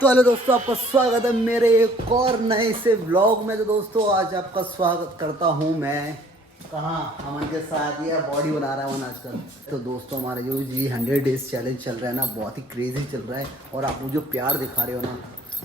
तो हेलो दोस्तों, आपका स्वागत है मेरे एक और नए से व्लॉग में। तो दोस्तों आज आपका स्वागत करता हूँ मैं कहाँ, अमन के साथ। ये बॉडी बना रहा है अमन आजकल। तो दोस्तों हमारा जो जी 100 डेज चैलेंज चल रहा है ना, बहुत ही क्रेजी चल रहा है। और आप मुझे जो प्यार दिखा रहे हो ना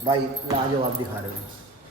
भाई, लाजवाब दिखा रहे हो,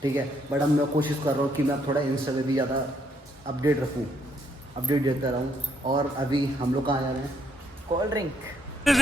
ठीक है। बट अब मैं कोशिश कर रहा हूँ कि मैं थोड़ा इंस्टा पे भी ज़्यादा अपडेट रखूँ, अपडेट देता रहूँ। और अभी हम लोग कहाँ जा रहे हैं? Cold drink. हम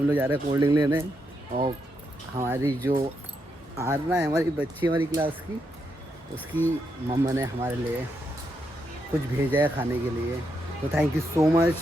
लोग जा रहे हैं कोल्ड ड्रिंक लेने। और हमारी जो आरना है, हमारी बच्ची, हमारी क्लास की, उसकी मम्मा ने हमारे लिए कुछ भेजा है खाने के लिए। तो thank you so much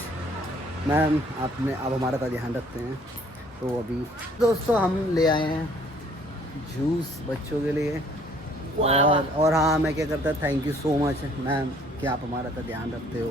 ma'am, आपने आप हमारा का ध्यान रखते हैं। तो अभी दोस्तों हम ले आए हैं जूस बच्चों के लिए। और हाँ, मैं क्या करता, thank you so much ma'am कि आप हमारा का ध्यान रखते हो।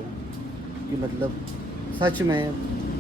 कि मतलब सच में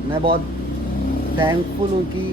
मैं बहुत थैंकफुल हूँ कि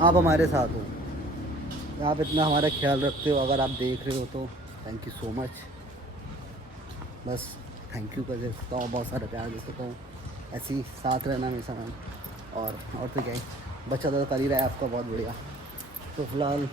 आप हमारे साथ हो, आप इतना हमारा ख्याल रखते हो। अगर आप देख रहे हो तो थैंक यू सो मच। बस थैंक यू कर सकता हूँ, बहुत सारा प्यार दे सकता हूँ। ऐसे ही साथ रहना हमेशा मैम। और तो क्या है, बच्चा तो कर ही रहा है आपका, बहुत बढ़िया। तो फिलहाल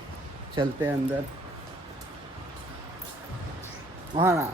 चलते हैं अंदर। वहाँ ना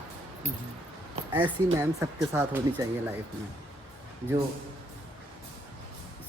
ऐसी मैम सबके साथ होनी चाहिए लाइफ में, जो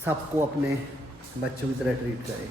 सबको अपने बच्चों की तरह ट्रीट करे।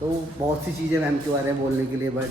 तो बहुत सी चीज़ें मैम के बारे में बोलने के लिए, बट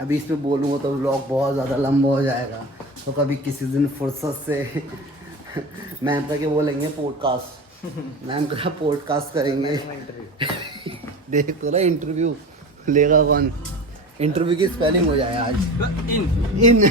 अभी इसमें बोलूँगा तो व्लॉग बहुत ज़्यादा लंबा हो जाएगा। तो कभी किसी दिन फुर्सत से मैम का क्या बोलेंगे, पॉडकास्ट, मैम का पॉडकास्ट करेंगे। देख तो ना, इंटरव्यू लेगा कौन? इंटरव्यू की स्पेलिंग हो जाए आज इन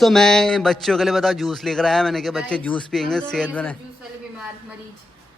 तो मैं बच्चों के लिए बताओ जूस लेकर आया मैंने, कि बच्चे जूस पियेंगे, सेहत बने।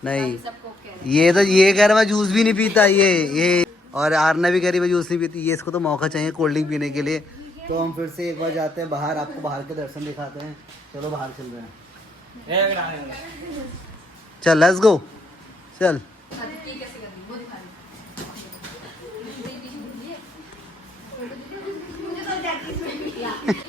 नहीं, ये कह रहा मैं जूस भी नहीं पीता ये। और आरना भी कह रही मैं जूस नहीं पीती। ये इसको तो मौका चाहिए कोल्ड ड्रिंक पीने के लिए। तो हम फिर से एक बार जाते हैं बाहर, आपको बाहर के दर्शन दिखाते हैं। चलो बाहर चल रहे हैं, चल लेट्स गो, चल।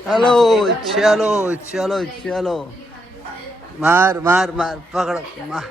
हेलो, चलो चलो चलो, मार मार मार, पकड़ो मार।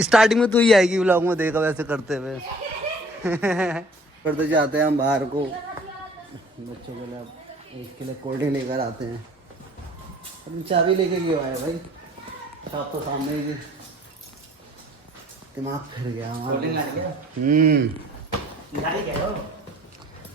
स्टार्टिंग में तू ही आएगी व्लॉग में, देखा वैसे करते हुए। फिर तो जाते हैं हम बाहर को, बच्चों के लिए अब एक किलो कोल्ड ड्रिंक लेकर आते हैं। तुम चाबी लेके क्यों आए भाई? शॉप तो सामने ही थी, दिमाग फिर गया हमारा।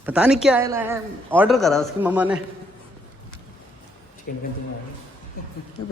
पता नहीं क्या है, ऑर्डर करा उसकी मम्मा ने।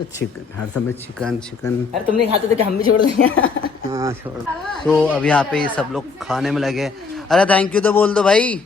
चिकन, हर समय चिकन चिकन। अरे तुमने खाते थे कि हम भी छोड़ देंगे। हाँ छोड़। तो अब यहाँ पे ये सब लोग खाने में लगे। अरे थैंक यू तो बोल दो भाई,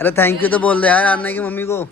अरे थैंक यू तो बोल दो यार आने की मम्मी को।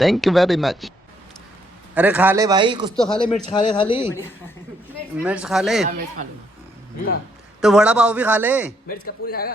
Thank you very much. अरे खा ले भाई, कुछ तो खा ले, मिर्च खा ले, खाली मिर्च खा ले। तो वड़ा पाव भी खा ले। मिर्च का पूरी खाएगा?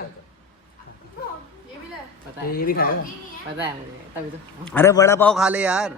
पता है, ये भी खाएगा, पता है मुझे, तभी तो। अरे वड़ा पाव खा ले यार।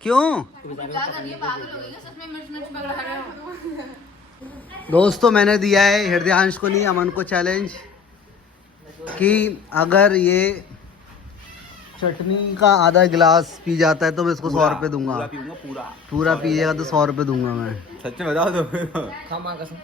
क्यों दोस्तों, मैंने दिया है हृदयांश को नहीं अमन को चैलेंज कि अगर ये चटनी का आधा गिलास पी जाता है तो मैं इसको 100 रुपये दूंगा। पूरा पीएगा तो 100 रुपये दूंगा मैं। सच में बताओ तो। खा मां कसम।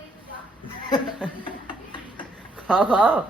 खाओ खाओ,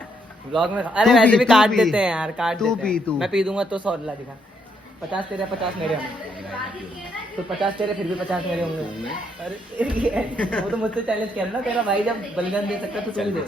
व्लॉग में। अरे वैसे भी काट देते हैं यार, काट तू देते पी हैं। तू। मैं पी दूंगा तो 100 ला दिखा। 50 तेरे 50 मेरे होंगे, तो 50 तेरे फिर भी 50 मेरे होंगे। अरे वो तो मुझसे चैलेंज किया ना, तेरा भाई जब बलिदान दे सकता तो तू भी दे।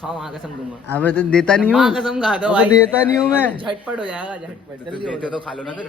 खाओ मां कसम दूंगा। अबे तो देता नहीं हूँ, मां कसम खा दो भाई, देता नहीं हूँ मैं। झटपट हो जाएगा, झटपट जल्दी हो। तो खा लो ना फिर,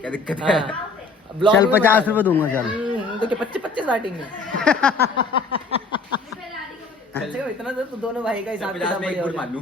क्या दिक्कत है? चल 50 रुपये दूंगा, चल। तो क्या 25 स्टार्टिंग में? इतना तो दोनों भाई का हिसाब 50 में एक गुड़ मान लूं।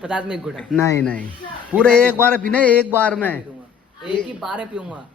50 में एक गुड़ है। नहीं नहीं, पूरे एक बार पीना, एक बार में एक ही बार पीऊंगा।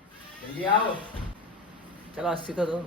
चलो 80 तो दो।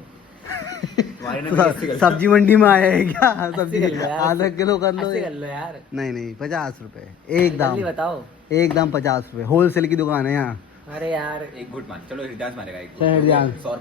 सब्जी मंडी में आया है क्या? सब्जी आधा किलो कर लो। 80 कर लो यार। नहीं 50 रुपए एक दाम, जल्दी बताओ। एक दाम 50 रुपए, होलसेल की दुकान है यहाँ। अरे यार एक गुड़ मान, चलो हृदयांश मारेगा एक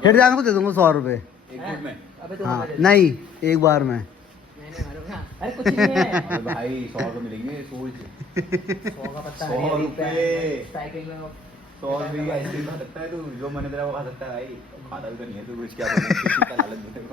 हृदयांश को दे दूंगा 100 रुपए। एक गुड़ में। अबे तो हाँ नहीं, एक बार में नहीं मारूंगा। अरे कुछ नहीं है। अरे भाई 100 रुपए मिलेंगे सोच 100 का पत्ता 100 रुपए। साइकिल में 100 रुपए की आइसक्रीम खा सकता है तू, जो मन तेरा वो खा सकता है भाई। खाता भी तो नहीं है तू, कुछ क्या बोलूं, किसी का लालच देते हो।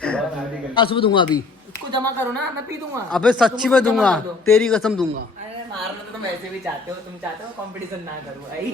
50 रुपए दूंगा अभी। उसको जमा करो ना, मैं पी दूंगा। अबे सच्ची में तुम उसको दूंगा, जमा कर दो। तेरी कसम दूंगा। अरे मारना तो तुम वैसे भी चाहते हो, तुम चाहते हो कंपटीशन ना करूं भाई।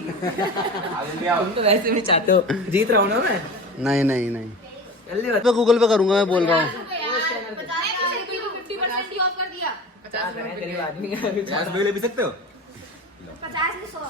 आगे भी आओ। तुम तो वैसे भी चाहते हो, जीत रहा हूं ना मैं। नहीं नहीं नहीं, जल्दी मैं गूगल पे करूंगा, मैं बोल रहा हूँ। 50% ही ऑफ कर दिया। 50 रुपए गरीब आदमी है। 50 रुपए ले भी सकते हो। 50 में 100।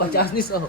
50 नहीं 100।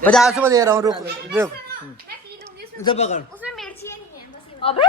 50 रुपए दे रहा हूँ, रुक रुक, मैं पी लूंगी उसमें। इसे पकड़, उसमें मिर्ची नहीं है बस ये। अबे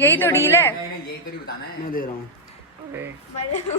यही तो डील है नहीं नहीं, यही तो नहीं बताना है। मैं दे रहा हूँ।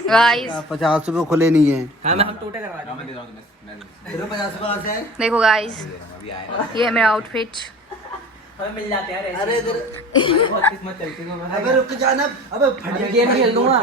गाइस। 50 रुपए खुले नहीं है। हाँ मैं हम टोटे करवा हाँ, दूंगा। मैं दे रहा हूँ तुम्हें, मैं दे 50 रुपए कहाँ से आए? देखो गाइस, रहा हूँ, अभी आएगा। ये है मेरा आउटफिट। हमें मिल जाते हैं यार ऐसे। अरे इधर, हमारी बहुत किस्मत चलती है। अबे रुक जाना, अबे अभी गेम खेल दूंगा।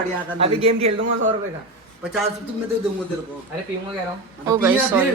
अभी गेम खेल दूंगा 100 रुपए का। 50 रुपए मैं दे दूंगा तेरे को। अरे पीऊंगा कह रहा हूँ। ओ गाइस सॉरी।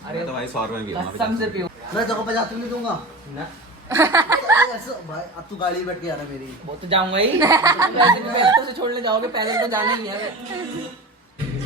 अरे मैं तो भाई 100 रुपए में भी दूंगा, कसम से पीऊं मैं तेरे को 50 रुपए नहीं दूंगा। ना। ऐसा भाई, अब तू गाड़ी में बैठ के आना मेरी। वो तो जाऊंगा ही। वैसे भी पैसे से छोड़ने जाओगे, पहले तो जाना ही है।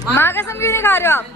माँ कसम क्यों नहीं खा रहे हो आप?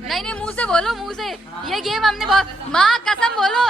नहीं नहीं, मुंह से बोलो, मुंह से। ये गेम हमने बहुत, माँ कसम बोलो,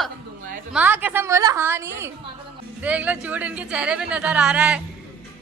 माँ कसम बोलो। हाँ नहीं, देख लो झूठ इनके चेहरे पे नजर आ रहा है,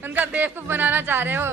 उनका बेवकूफ बनाना चाह रहे हो।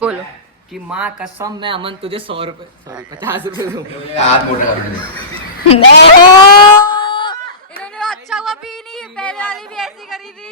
बोलो कि माँ कसम मैं अमन तुझे 100 रुपए, सॉरी 50 रुपए दूंगा। हाथ मोटा कर दूंगा। इन्होंने अच्छा हुआ पी नहीं, पहले वाली भी ऐसी करी थी।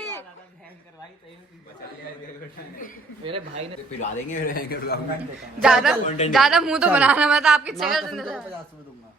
मेरे भाई ने पिला देंगे फिर रहेंगे ब्लॉग में। ज्यादा ज्यादा मुंह तो बनाना मत, आपकी शक्ल से नजर। 50 रुपए दूंगा।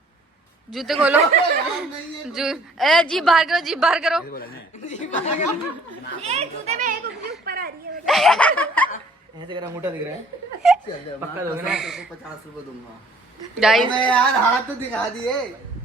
जूते खोलो। ए जीभ बाहर करो, जीभ बाहर करो। एक जूते में एक उंगली ऊपर आ रही है। ऐसे करा मोटा दिख रहा है। पक्का दोगे ना? तेरे को 50 रुपए दूंगा। गाइस अबे यार हाथ तो दिखा दिए।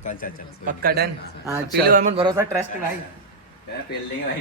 चल चल चल। पक्का डन। अच्छा। पीले अमन भरोसा ट्रस्ट भाई। यार पेल देंगे भाई।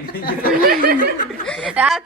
यार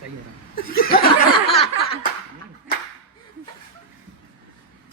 सही है।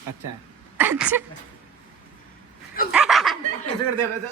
अच्छा है। अच्छा कैसे कर दिया वैसे?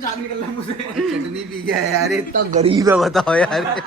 जान निकल रहा मुझे। चटनी पी गया है यार, इतना गरीब है बताओ यार।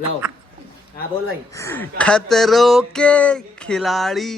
लाओ। हाँ बोल भाई। खतरों के खिलाड़ी।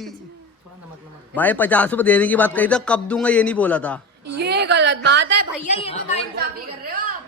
भाई 50 रुपए देने की बात कही था, कब दूंगा ये नहीं बोला था। ये गलत बात है भैया, ये तो नाइंसाफी कर रहे हो आप।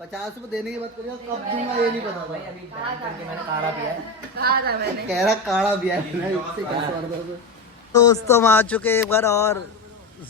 50 रुपए देने की बात करी, कब दूंगा ये नहीं पता था। अभी ध्यान करके मैंने काढ़ा पिया है। कहा था मैंने। कह रहा काढ़ा भी है। इससे क्या स्वाद है? दोस्तों हम आ चुके एक बार और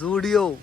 जूडियो।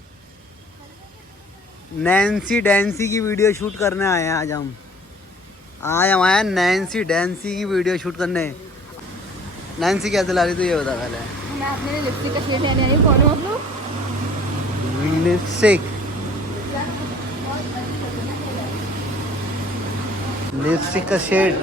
नैन्सी डैंसी की वीडियो शूट करने आए हैं आज हम। आए नैन्सी डैंसी की वीडियो शूट करने। नैन्सी क्या दिला रही तू ये बता पहले। मैं अपने लिए लिपस्टिक का शेड लेने आई हूँ। कौन हो आप लोग? लिपस्टिक, लिपस्टिक का शेड। ये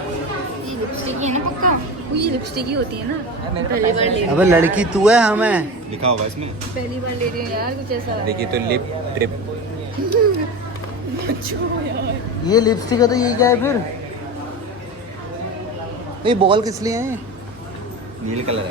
लिपस्टिक ही है ना पक्का? वो ये लिपस्टिक ही होती है ना? पहली बार ले रही हूँ। अबे लड़की तू है हमें। लिखा होगा इसमें। पहली बार ले रही हूँ यार, कुछ ऐसा। देखिए तो लिप ट्रिप। ये लिपस्टिक है तो ये क्या है फिर? ये बॉल किस लिए है? नील कलर है।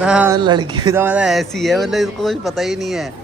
हाँ लड़की भी तो मतलब ऐसी है, मतलब इसको कुछ पता ही नहीं है।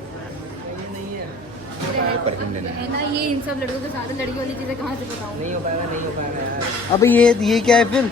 परफ्यूम लेना है। है ना, ये इन सब लड़कों के साथ लड़की वाली चीजें कहाँ से बताऊँ? नहीं हो पाएगा, नहीं हो पाएगा यार। अबे ये क्या है फिर?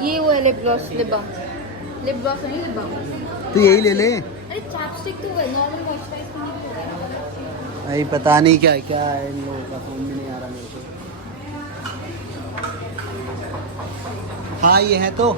ये वो है lip gloss, lip balm. Lip gloss नहीं, लिप बाम। तो यही ले ले। अरे चैपस्टिक तो है, नॉर्मल मॉइस्चराइज करने के लिए। भाई पता नहीं क्या क्या है इन लोगों का, समझ में नहीं आ रहा मेरे को। हाँ ये है तो।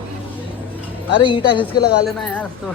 अरे ईंटा खींच के लगा लेना यार तो।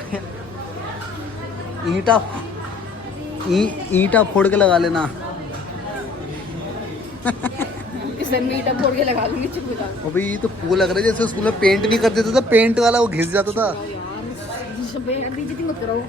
ईंटा फोड़ के लगा लेना। सर में ईंटा फोड़ के लगा दूंगी, चुप हो जाओ। अबे ये तो फूल लग रहा है जैसे स्कूल में पेंट नहीं कर देता था, पेंट वाला वो घिस जाता था। यार बेइज्जती मत करो।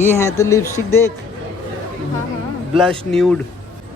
ये है तो लिपस्टिक देख, हाँ हाँ, ब्लश न्यूड।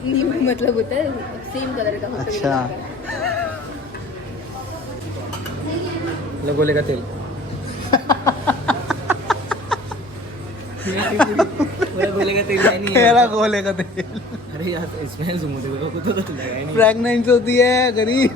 न्यूड मतलब होता है सेम कलर का होता है। अच्छा लो गोले का तेल। मेरा गोले का तेल है नहीं मेरा गोले का तेल अरे यार स्मेल सुमो देखो कुछ तो लगा ही नहीं प्रेगनेंट होती है गरीब।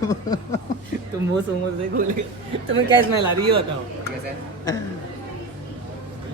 तुम वो सुमो से गोले तुम्हें क्या स्मेल आ रही है बताओ कैसे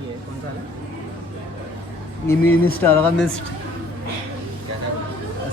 ये कौन सा है इम्यून स्टार का मिस्ट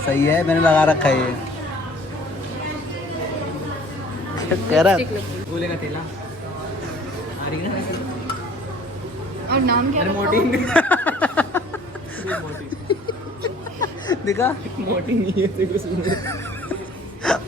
सही है, मैंने लगा रखा है ये। कह रहा गोले का तेल आ रही है ना और नाम क्या अरे रखा मोटी हुआ? दिखा मोटी नहीं है देखो सुनो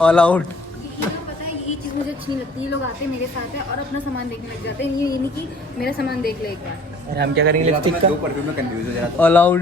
ऑल आउट। ये तो पता है, ये चीज़ मुझे अच्छी नहीं लगती। ये लोग आते हैं मेरे साथ है और अपना सामान देखने लग जाते हैं। ये नहीं कि मेरा सामान देख ले एक बार। अरे हम क्या करेंगे लिपस्टिक का दो परफ्यूम में कंफ्यूज हो जा रहा था। ऑल आउट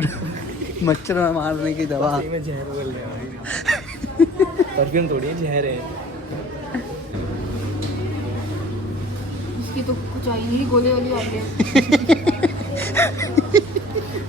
मच्छर मारने की दवा। सही में जहर बोल रहे हैं परफ्यूम थोड़ी है जहर है इसकी तो कुछ आई नहीं, गोले वाली आई है।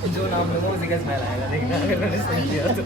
जो नाम लूंगा उसी का स्मेल आएगा देखना अगर मैंने सही किया तो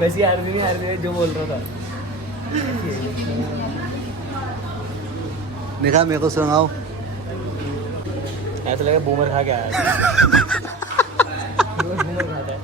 वैसे आरती में जो बोल रहा था देखा मेरे को सुनाओ। ऐसा लगा बूमर खा के आया रोज बूमर खाता है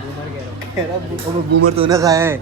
बूमर कह रहा हूँ बूमर तो ना खाया है,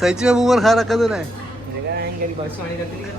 सच में बूमर खा रखा तूने। मुझे कहा एंगल की भविष्यवाणी करती नहीं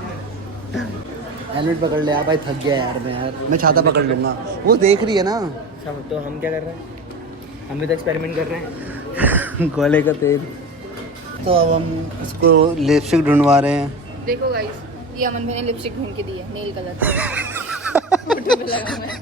हेलमेट पकड़ ले भाई, थक गया यार मैं छाता पकड़ लूंगा। वो देख रही है ना सब तो हम क्या कर रहे हैं हम भी तो एक्सपेरिमेंट कर रहे हैं गोले का तेल। तो अब हम उसको लिपस्टिक ढूंढवा रहे हैं। देखो गाइस, ये अमन भाई ने लिपस्टिक ढूंढ के दी है नेल कलर फोटो पे लगा हुआ है।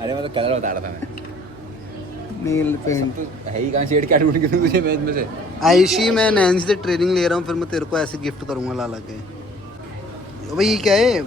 अरे मतलब कलर बता रहा था मैं। नील पेंट तो है ही कहाँ शेड क्या ढूंढ के दूं तुझे मैं इसमें से। आयुषी मैं नैन्सी से ट्रेनिंग ले रहा हूँ, फिर मैं तेरे को ऐसे गिफ्ट करूंगा ला ला के। भाई ये क्या है?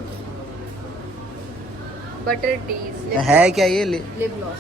बटर टीज है क्या ये? Lip gloss.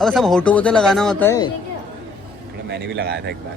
अब सब होठों पे तो लगाना होता है। थोड़ा मैंने भी लगाया था एक बार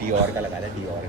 टी और का लगाया था टी और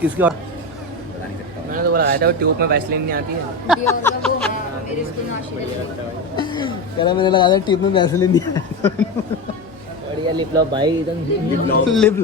किसकी और? बता नहीं सकता मैंने तो लगाया था वो ट्यूब में वैसलीन नहीं आती है डियोर का वो है मेरे स्किन आशिक। कह रहा मैंने लगाया टिप में वैसलीन नहीं आया। बढ़िया लिप लॉक भाई एकदम लिप लॉक। लिप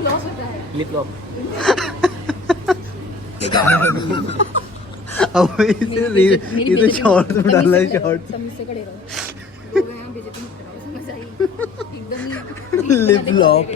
ग्लॉस होता है। लिप लॉक अब इसे शॉर्ट में डालना है, शॉर्ट। समझ से खड़े रहो लोग यहाँ बेइज्जती मत कराओ, समझ आई एकदम ही lip lock.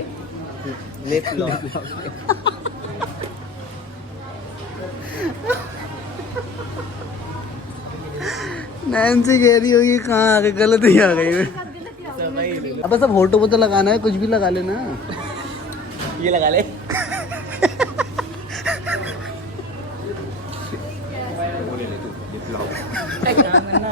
Lip lock Nancy कह रही होगी कहाँ आ गई, गलत ही आ गई। अब सब होठों पे तो लगाना है, कुछ भी लगा लेना। ये लगा ले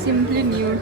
सिंपली न्यूड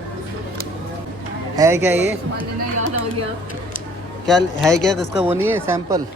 है क्या ये? मान लेना याद हो गया। क्या है क्या? किसका वो नहीं है सैंपल?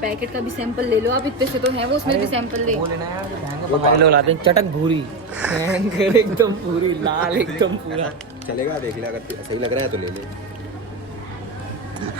पैकेट का भी सैंपल ले लो आप, इतने से तो है वो, उसमें भी सैंपल ले। वो लेना यार वो बंगाली लोग लाते हैं चटक भूरी हैंगर एकदम पूरी लाल एकदम पूरा चलेगा देख ले अगर सही लग रहा है तो ले ले।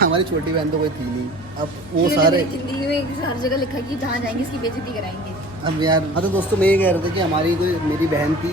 हमारी छोटी बहन तो कोई थी नहीं, अब वो ये सारे। मेरी जिंदगी में हर जगह लिखा है कि जहाँ जाएंगे इसकी बेइज्जती कराएंगे। अब यार हाँ तो दोस्तों मैं ये कह रहा था कि हमारी कोई मेरी बहन थी,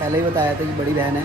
पहले ही बताया था कि बड़ी बहन है,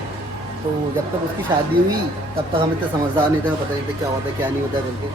तो जब तक उसकी शादी हुई तब तक हमें इतना समझदार नहीं था, पता नहीं था क्या होता है क्या नहीं होता करके।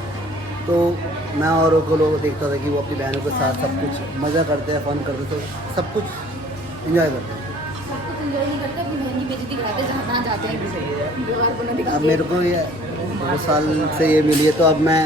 तो मैं और को लोग देखता था कि वो अपनी बहनों के साथ सब कुछ मज़ा करते हैं, फन करते, तो सब कुछ इंजॉय करते हैं। सब कुछ एंजॉय नहीं करते, अपनी बहन की बेइज्जती कराते जहाँ तहाँ जाते हैं। व्यवहार को ना अब दिखाते। मेरे को ये 2 साल से ये मिली है, तो अब मैं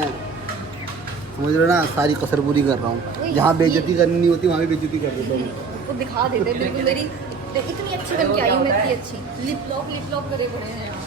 समझ रहे हो ना सारी कसर पूरी कर रहा हूँ। जहाँ बेइज्जती करनी नहीं होती वहाँ भी बेइज्जती कर देता हूँ। वो दिखा देते हैं बिल्कुल। मेरी इतनी अच्छी बन के आई हूँ मैं, इतनी अच्छी लिप लॉक करे पड़े हैं यहाँ।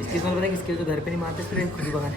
इस चीज़ में पता है किसके जो घर पे नहीं मारते फिर खुद ही भगाने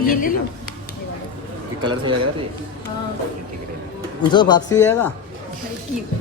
ये ले लो। ये कलर सही लग रहा था ये हाँ ठीक है। उनसे वापसी हो जाएगा।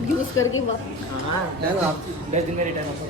यूज़ करके बात हाँ जाएगा आप 10 दिन में रिटर्न होता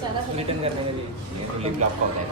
सारा है रिटर्न करने के लिए ये लिप लॉक का होता है।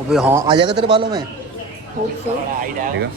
अबे हाँ आ जाएगा तेरे बालों में। Hope so. देखो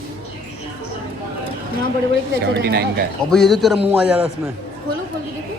यहाँ बड़े बड़े क्लचर 79 का है। अबे ये जो तेरा मुंह आ जाएगा इसमें। खोलो खोल के देखो।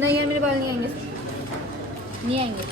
नहीं यार मेरे बाल नहीं आएंगे, नहीं आएंगे।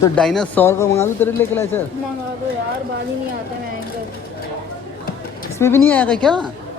तो डायनासोर का मंगा दूँ तेरे लिए क्लचर? मंगा दो यार, बाल ही नहीं आता मैं एंकर। इसमें भी नहीं आएगा क्या?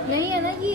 नहीं है ना कि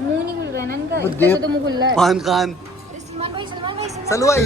मुंह नहीं खुल रहा है ना इनका, वो इसका देव- तो मुंह खुल रहा है। कान कान सलमान भाई चलो भाई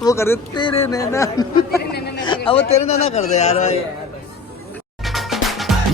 वो कर दे तेरे नैना अब वो तेरे नैना कर दे यार भाई।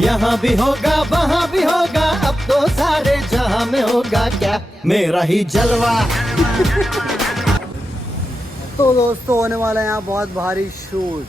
यहाँ भी होगा वहाँ भी होगा, अब तो सारे जहाँ में होगा क्या मेरा ही जलवा। तो दोस्तों होने वाला है यहाँ बहुत भारी शूट।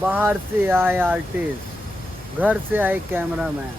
बाहर से आए आर्टिस्ट, घर से आए कैमरामैन,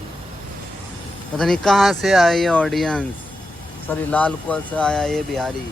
पता नहीं कहाँ से आए ये ऑडियंस। सॉरी लाल कुआं से आया ये बिहारी।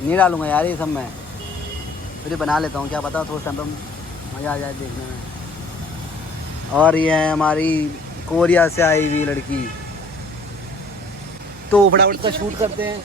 नहीं डालूंगा यार ये सब मैं, फिर बना लेता हूँ, क्या पता थोड़ा टाइम पर मज़ा आ जाए देखने में। और ये है हमारी कोरिया से आई हुई लड़की। तो फटाफट का शूट करते हैं।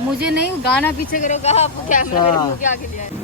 मुझे नहीं गाना पीछे करो, कहा आपको क्या अच्छा। मेरे मुंह के आगे लिया है।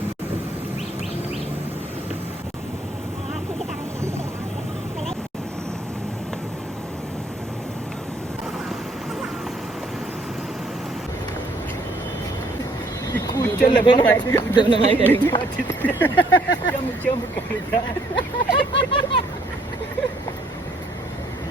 चल दोनों भाई करेंगे।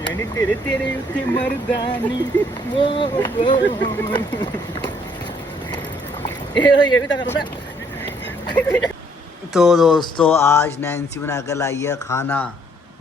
यानी तेरे तेरे उठे मर्दानी ये भी तो कर रहा। तो दोस्तों आज नैन्सी बना कर लाई है खाना।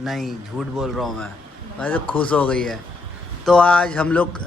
नहीं झूठ बोल रहा हूँ मैं, वैसे खुश हो गई है। तो आज हम लोग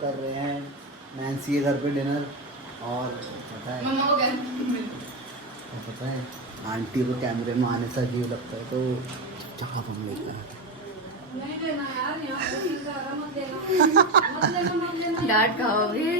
कर रहे हैं नैन्सी के घर पे डिनर। और पता है आंटी को कैमरे में आने से अजीब लगता है, तो चुपचाप हम लेते हैं। डांट खाओगे।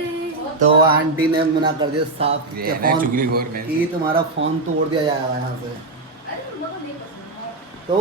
तो आंटी ने मना कर दिया साफ ये कि है ना चुगलीखोर मैं। कि तुम्हारा फोन तोड़ दिया जाएगा यहाँ से। अरे मम्मा को नहीं पसंद। तो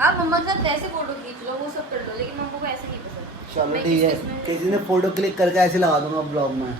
आप मम्मा के साथ ऐसे फोटो खींच लो, वो सब कर लो, लेकिन मम्मा को ऐसे नहीं पसंद। चलो मैं ठीक है, किस-किस में- किसी ने फोटो क्लिक करके ऐसे लगा दूंगा ब्लॉग में।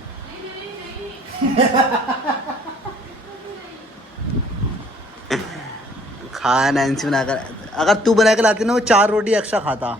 खा नैन्सी बनाकर, अगर तू बना के लाती ना वो 4 रोटी एक्स्ट्रा खाता।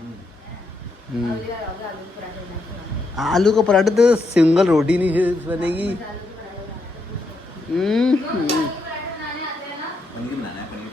आलू का पराठा तो सिंगल रोटी नहीं बनेगी। पनीर बनाना है, पनीर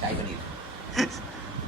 शाही पनीर।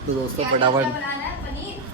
तो दोस्तों फटाफट, बनाना है पनीर।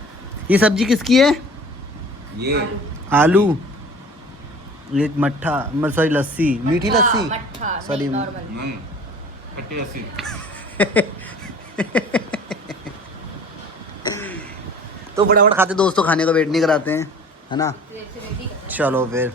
ये सब्जी किसकी है? ये आलू, ये मट्ठा, सॉरी लस्सी, मीठी लस्सी, मट्ठा सॉरी नॉर्मल। खट्टी लस्सी। तो फटाफट खाते दोस्तों, खाने का वेट नहीं कराते हैं, है ना। चलो फिर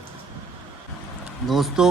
दोस्तों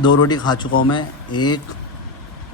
2 रोटी खा चुका हूँ मैं, 1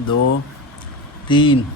2 3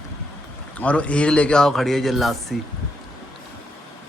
और वो एक लेके आओ खड़ी है जल्लाद सी।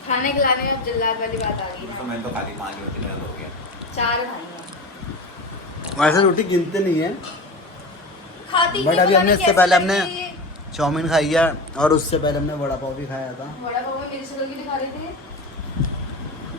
खाने खिलाने में अब जल्लाद वाली बात आ गई तो ना। मैंने तो खाली 5 रोटी मेरा हो गया। 4 खाऊंगा। वैसे रोटी गिनते नहीं है, खाती बट थी, अभी पता हमने नहीं इससे कैसे पहले हमने लगती है। चाउमीन खाई है और उससे पहले हमने वड़ा पाव भी खाया था। बड़ा पाव में मेरी शक्ल की दिखा रहे थे।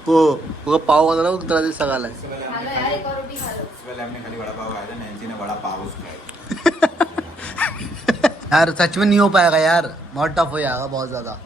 वो पाव होता ना, वो तरह से सगाल है। इससे पहले खा लो हमने यार, खाली- एक और रोटी खा लो। इससे पहले हमने खाली वड़ा पाव खाया था, नैन्सी ने वड़ा पाव खाया। यार सच में नहीं हो पाएगा यार, बहुत टफ हो जाएगा बहुत ज़्यादा।